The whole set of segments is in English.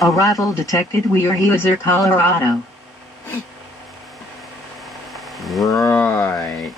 Arrival detected. We are user Colorado. Right.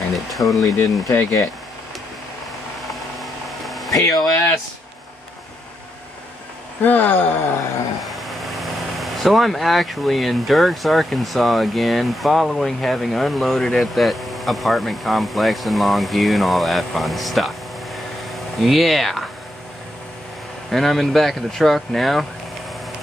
And it totally didn't take it. POS! So I'm actually in Dirks, Arkansas again, following having unloaded at that apartment complex in Longview and all that fun stuff. Yeah. And I'm in the back of the truck now.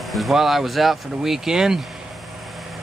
Because while I was out for the weekend,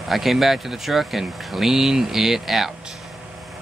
I came back to the truck and cleaned it out.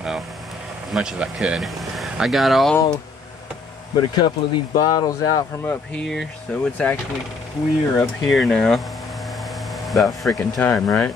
Well, as much as I could. I got all but a couple of these bottles out from up here, so it's actually clear up here now. About freaking time, right?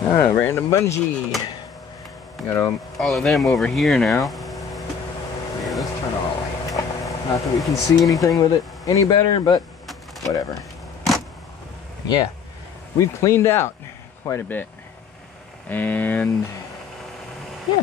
Random bungee. Got all of them over here now. Here, let's turn on the light. Not that we can see anything with it any better, but whatever. Yeah, we've cleaned out quite a bit. And yeah.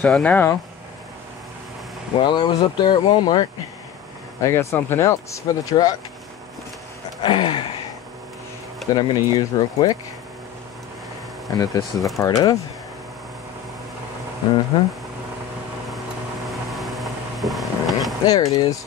So now, while I was up there at Walmart, I got something else for the truck that I'm going to use real quick, and that this is a part of. There it is.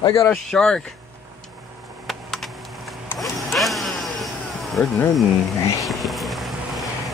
I got a shark.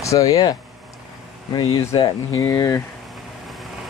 So yeah, I'm going to use that in here,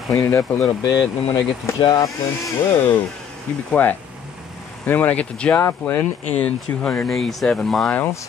clean it up a little bit, and then when I get to Joplin, whoa, you be quiet. And then when I get to Joplin in 287 miles,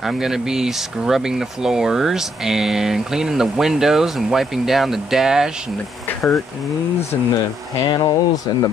I'm going to be scrubbing the floors and cleaning the windows and wiping down the dash and the curtains and the panels and the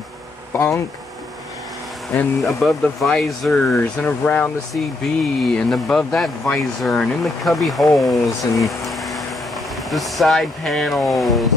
bunk and above the visors and around the CB and above that visor and in the cubby holes and the side panels.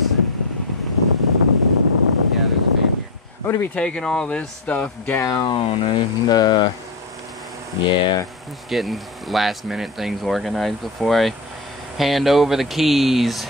Yeah, there's a fan here. I'm going to be taking all this stuff down and yeah, just getting last minute things organized before I hand over the keys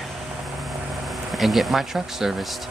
and get my truck serviced.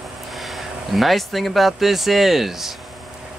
The nice thing about this is,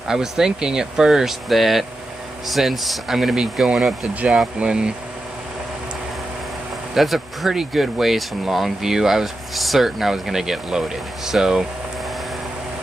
I was thinking at first that since I'm going to be going up to Joplin, that's a pretty good ways from Longview. I was certain I was going to get loaded. So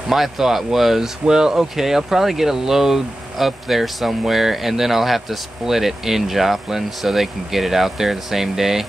my thought was, well, okay, I'll probably get a load up there somewhere, and then I'll have to split it in Joplin so they can get it out there the same day.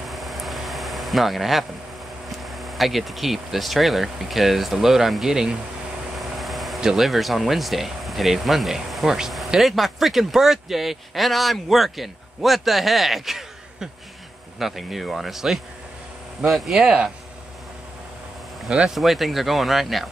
Not gonna happen. I get to keep this trailer because the load I'm getting delivers on Wednesday. Today's Monday, of course. Today's my freaking birthday, and I'm working. What the heck? Nothing new, honestly. But yeah. So that's the way things are going right now.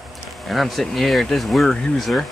And I'm sitting here at this Weyerhaeuser,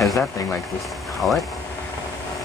as that thing likes to call it.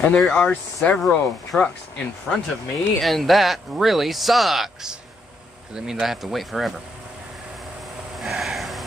And there are several trucks in front of me, and that really sucks. Because it means I have to wait forever.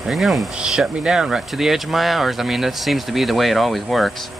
They're going to shut me down right to the edge of my hours. I mean, that seems to be the way it always works.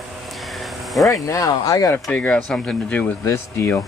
But right now, I got to figure out something to do with this deal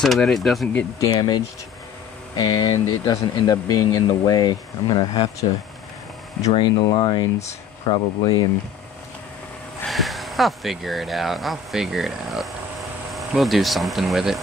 so that it doesn't get damaged and it doesn't end up being in the way. I'm going to have to drain the lines probably, and I'll figure it out. I'll figure it out. We'll do something with it.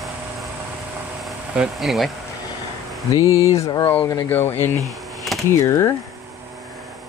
But anyway, these are all going to go in here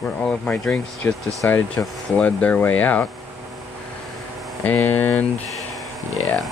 where all of my drinks just decided to flood their way out. And yeah,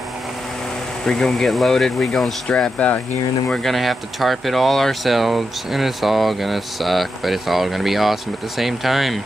we're gonna get loaded, we gonna strap out here, and then we're gonna have to tarp it all ourselves, and it's all gonna suck, but it's all gonna be awesome at the same time.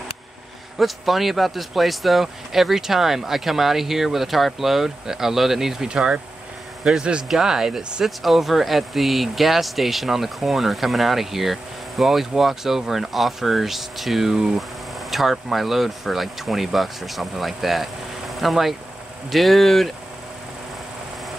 What's funny about this place though, every time I come out of here with a tarp load, a load that needs to be tarped, there's this guy that sits over at the gas station on the corner coming out of here, who always walks over and offers to tarp my load for like 20 bucks or something like that. And I'm like, dude,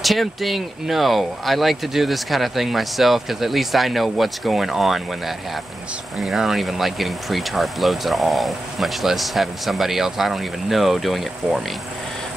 tempting? No. I like to do this kind of thing myself because at least I know what's going on when that happens. I mean, I don't even like getting pre-tarp loads at all, much less having somebody else I don't even know doing it for me,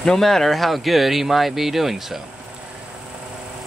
no matter how good he might be doing so.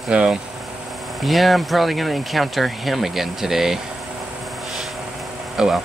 So, yeah, I'm probably going to encounter him again today. Oh well.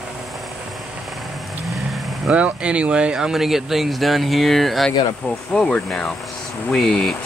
Well, anyway, I'm gonna get things done here. I gotta pull forward now. Sweet.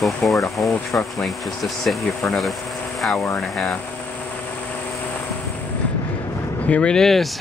Pull forward a whole truck length just to sit here for another hour and a half. Here it is.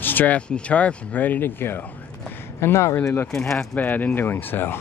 Strapped and tarped and ready to go. And not really looking half bad in doing so.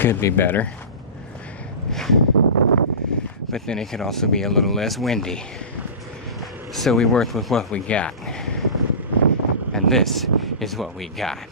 Could be better. But then it could also be a little less windy. So we worked with what we got. And this is what we got.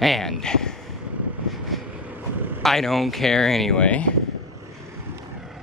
And I don't care anyway.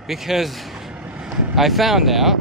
Because I found out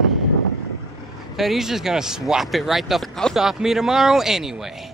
that he's just gonna swap it right the f off me tomorrow anyway.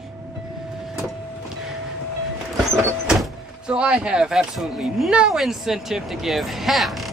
So I have absolutely no incentive to give half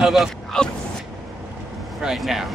of a f right now.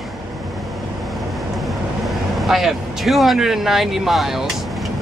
I have 290 miles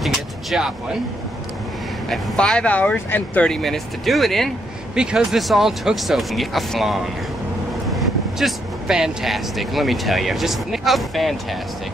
to get to Joplin. I have 5 hours and 30 minutes to do it in because this all took so long. Just fantastic, let me tell you. Just fantastic.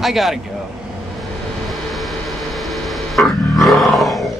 I gotta go. And now,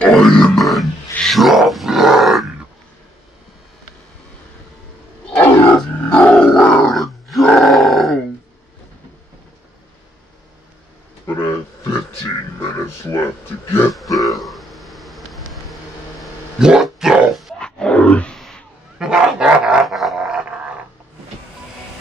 I am in Joplin. I have nowhere to go. But I have 15 minutes left to get there. What the f***?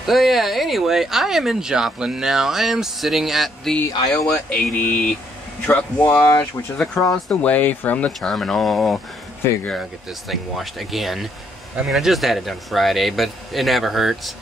So yeah, anyway, I am in Joplin now. I am sitting at the Iowa 80 truck wash, which is across the way from the terminal. Figure I'll get this thing washed again. I mean, I just had it done Friday, but it never hurts.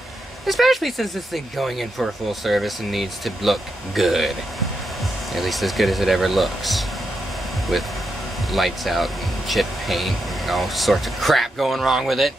Especially since this thing's going in for a full service and needs to look good. At least as good as it ever looks. With lights out and chip paint and all sorts of crap going wrong with it.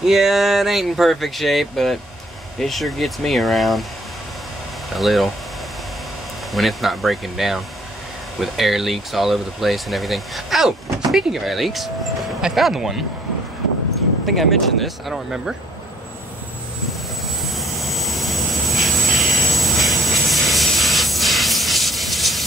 Yeah, it ain't in perfect shape, but it sure gets me around. A little. When it's not breaking down. With air leaks all over the place and everything. Oh! Speaking of air leaks, I found one. I think I mentioned this, I don't remember.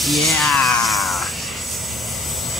Yeah!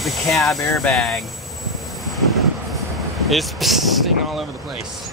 The cab airbag is pissing all over the place.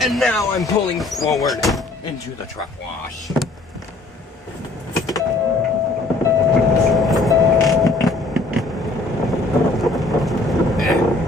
And now I'm pulling forward into the truck wash.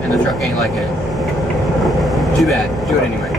And the truck ain't like it. Too bad. Do it anyway.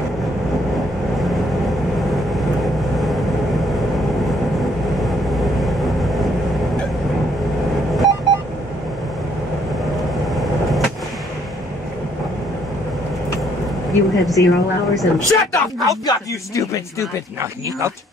You have 0 hours and... Shut the f up, you stupid knocking out.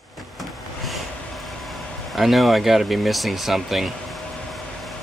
I know I gotta be missing something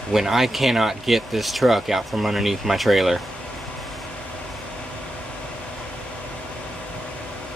when I cannot get this truck out from underneath my trailer.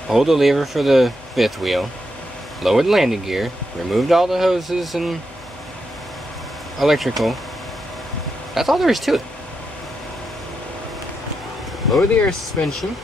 Hold the lever for the fifth wheel, lowered the landing gear, removed all the hoses and electrical. That's all there is to it. Lower the air suspension.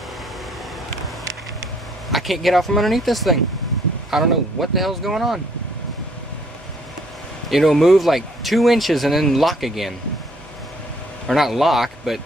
I can't get out from underneath this thing. I don't know what the hell's going on. It'll move like 2 inches and then lock again. Or not lock, but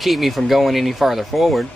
keep me from going any farther forward.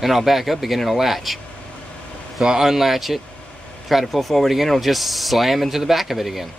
And I'll back up again and it'll latch. So I unlatch it, try to pull forward again, it'll just slam into the back of it again.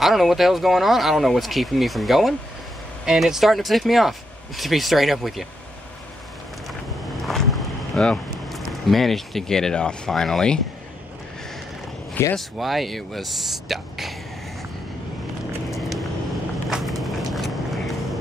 I don't know what the hell's going on. I don't know what's keeping me from going. And it's starting to piss me off, to be straight up with you. Well, managed to get it off finally. Guess why it was stuck?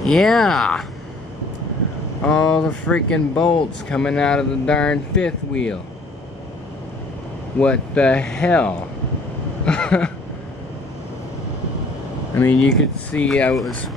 Yeah! All the freaking bolts coming out of the darn fifth wheel. What the hell? I mean, you could see I was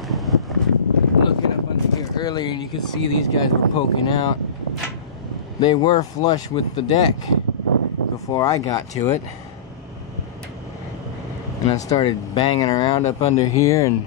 looking up under here earlier and you could see these guys were poking out. They were flush with the deck before I got to it. And I started banging around up under here and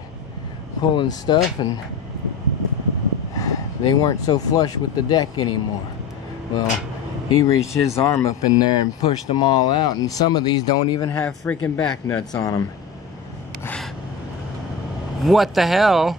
pulling stuff and they weren't so flush with the deck anymore. Well, he reached his arm up in there and pushed them all out, and some of these don't even have freaking back nuts on them. What the hell?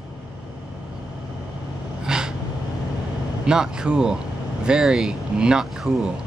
Not cool. Very not cool.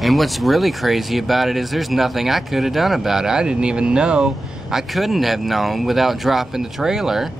And what's really crazy about it is there's nothing I could have done about it. I didn't even know. I couldn't have known without dropping the trailer.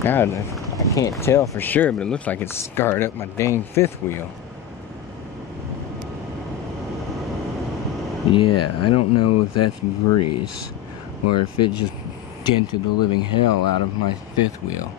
God, I can't tell for sure, but it looks like it's scarred up my dang fifth wheel. Yeah, I don't know if that's grease or if it just dented the living hell out of my fifth wheel.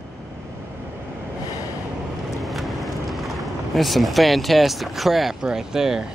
That's some fantastic crap right there.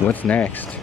What's next?